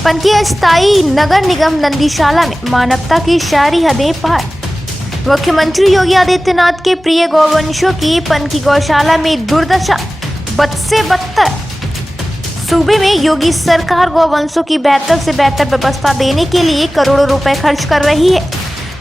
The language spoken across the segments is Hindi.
पनकी अस्थायी नगर निगम नंदीशाला में मानवता की सारी हदें पार। मुख्यमंत्री योगी आदित्यनाथ के प्रिय गौवंशों की पनकी गौशाला में दुर्दशा बद से बदतर। सूबे में योगी सरकार गौवंशों की बेहतर से बेहतर व्यवस्था देने के लिए करोड़ों रुपए खर्च कर रही है,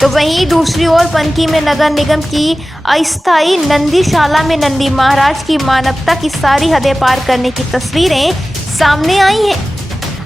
तो वहीं दूसरी ओर पनकी में नगर निगम की अस्थायी नंदीशाला में नंदी महाराज की मानवता की सारी हदें पार करने की तस्वीरें सामने आई हैं।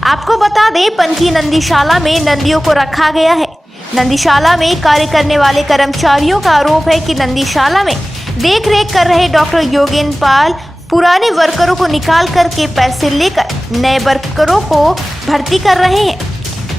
आपको बता दें, पनकी नंदीशाला में नंदियों को रखा गया है। नंदीशाला में कार्य करने वाले कर्मचारियों का आरोप है कि नंदीशाला में देख रेख कर रहे डॉक्टर योगेंद्र पाल पुराने वर्करों को निकाल करके पैसे लेकर नए वर्करों को भर्ती कर रहे हैं,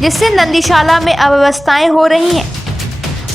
जिससे नंदीशाला में अव्यवस्थाएं हो रही हैं।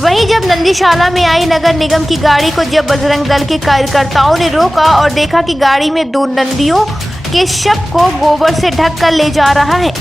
वहीं जब नंदीशाला में आई नगर निगम की गाड़ी को जब बजरंग दल के कार्यकर्ताओं ने रोका और देखा कि गाड़ी में 2 नंदियों के शव को गोबर से ढक कर ले जा रहा है।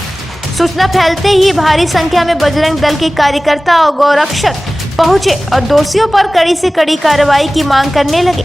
सूचना फैलते ही भारी संख्या में बजरंग दल के कार्यकर्ता और गौरक्षक पहुंचे और दोषियों पर कड़ी से कड़ी कार्रवाई की मांग करने लगे।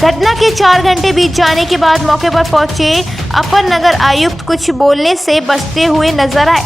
घटना के 4 घंटे बीत जाने के बाद मौके पर पहुंचे अपर नगर आयुक्त कुछ बोलने से बचते हुए नजर आए।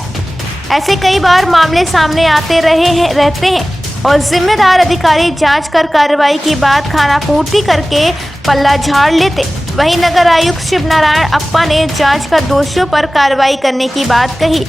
ऐसे कई बार मामले सामने आते रहते हैं और जिम्मेदार अधिकारी जांच कर कार्रवाई के बाद खाना पूर्ति करके पल्ला झाड़ लेते। वहीं नगर आयुक्त शिव नारायण अप्पा ने जांच कर दोषियों पर कार्रवाई करने की बात कही।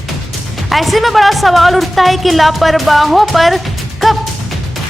ऐसे में बड़ा सवाल उठता है कि लापरवाहों पर कब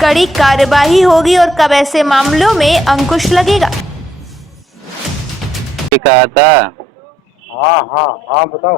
कड़ी कार्यवाही होगी और कब ऐसे मामलों में अंकुश लगेगा। हाँ बताओ।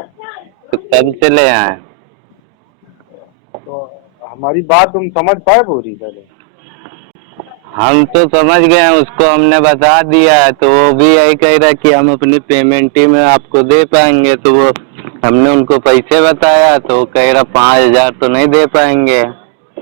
तो हमारी बात तुम समझ पाए पूरी पहले?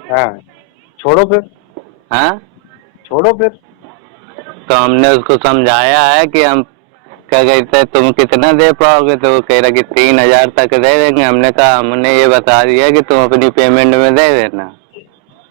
हाँ, छोड़ो फिर।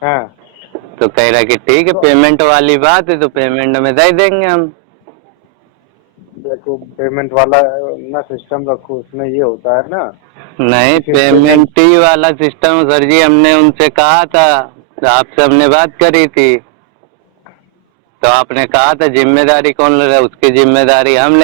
हाँ, तो देखो, पेमेंट वाला ना सिस्टम रखो, उसमें ये होता है ना कि फिर पेमेंट।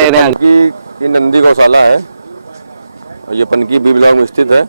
ये पनकी की नंदी गौशाला है और ये पनकी बी ब्लॉक में स्थित है।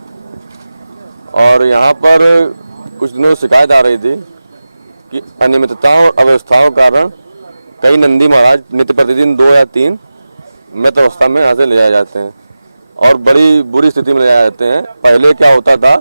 और यहाँ पर कुछ दिनों से शिकायत आ रही थी कि अनियमितताओं और अव्यवस्थाओं के कारण कई नंदी महाराज नित्य प्रतिदिन 2 या 3 मृत अवस्था में यहाँ से ले जाए जाते हैं और बड़ी बुरी स्थिति में ले जाए जाते हैं। पहले क्या होता था,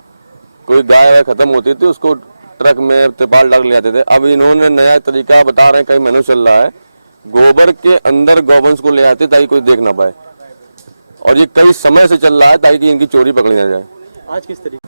कोई गाय वाय खत्म होती थी उसको ट्रक में तिरपाल डाल ले जाते थे। अब इन्होंने नया तरीका बता रहे हैं, कई महीनों चल रहा है, गोबर के अंदर गौवंश को ले आते ताकि कोई देख ना पाए, और ये कई समय से चल रहा है ताकि इनकी चोरी पकड़ी ना जाए। आज किस तरीके?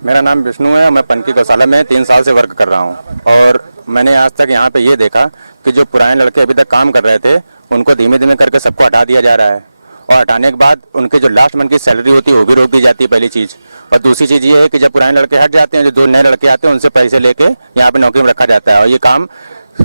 मेरा नाम विष्णु है। मैं पनकी गौशाला में 3 साल से वर्क कर रहा हूँ और मैंने आज तक यहाँ पे ये देखा कि जो पुराने लड़के अभी तक काम कर रहे थे उनको धीमे धीमे करके सबको हटा दिया जा रहा है, और हटाने के बाद उनके जो लास्ट मंथ की सैलरी होती है वो भी रोक दी जाती है, पहली चीज़। और दूसरी चीज़ ये है कि जब पुराने लड़के हट जाते हैं, जो 2 नए लड़के आते हैं उनसे पैसे लेके यहाँ पे नौकरी में रखा जाता है। और ये काम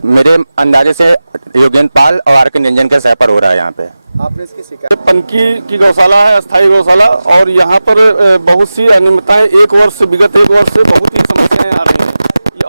मेरे अंदाजे से योगेंद्र पाल और आर के निरंजन के सह पर हो रहा है यहाँ पे। आपने इसकी शिकायत? पनकी की गौशाला है, अस्थायी गौशाला, और यहाँ पर बहुत सी अनियमितताएं विगत एक वर्ष से बहुत ही समस्याएं आ रही हैं।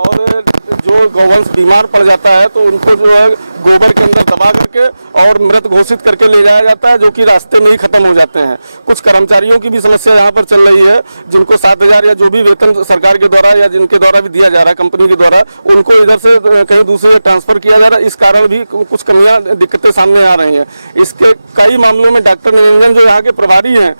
और जो गौवंश बीमार पड़ जाता है तो उनको जो है गोबर के अंदर दबा करके और मृत घोषित करके ले जाया जाता है, जो कि रास्ते में ही खत्म हो जाते हैं। कुछ कर्मचारियों की भी समस्या यहाँ पर चल रही है, जिनको 7,000 या जो भी वेतन सरकार के द्वारा या जिनके द्वारा भी दिया जा रहा है कंपनी के द्वारा, उनको इधर से कहीं दूसरे ट्रांसफर किया जा रहा है। इस कारण भी कुछ कमियां दिक्कतें सामने आ रही हैं। इसके कई मामलों में डॉक्टर निरंजन जो यहाँ के प्रभारी हैं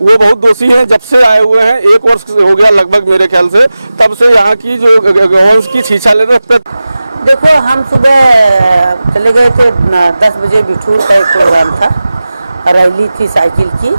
वो बहुत दोषी हैं। जब से आए हुए हैं 1 वर्ष हो गया लगभग मेरे ख्याल से, तब से यहाँ की जो गौवंश की छीछा ले रहे। देखो, हम सुबह चले गए थे 10 बजे, बिठूर का एक प्रोग्राम था, रैली थी साइकिल की,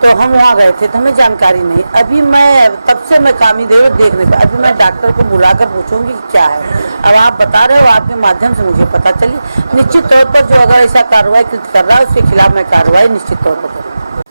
तो हम वहाँ गए थे तो हमें जानकारी नहीं। अभी मैं तब से मैं काम ही देख नहीं पाया। अभी मैं डॉक्टर को बुलाकर पूछूंगी कि क्या है। अब आप बता रहे हो, आपके माध्यम से मुझे पता चली। निश्चित तौर पर जो अगर ऐसा कार्रवाई कर रहा है उसके खिलाफ मैं कार्रवाई निश्चित तौर पर करूँगा।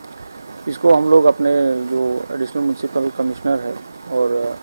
इसको हम लोग अपने जो एडिशनल म्यूनसिपल कमिश्नर है और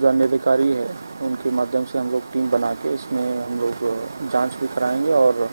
जो अन्य अधिकारी है उनके माध्यम से हम लोग टीम बना के इसमें हम लोग जांच भी कराएंगे, और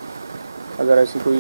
अगर ऐसी कोई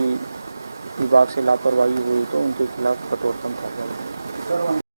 विभाग से लापरवाही हुई तो उनके खिलाफ कठोरतम कार्रवाई।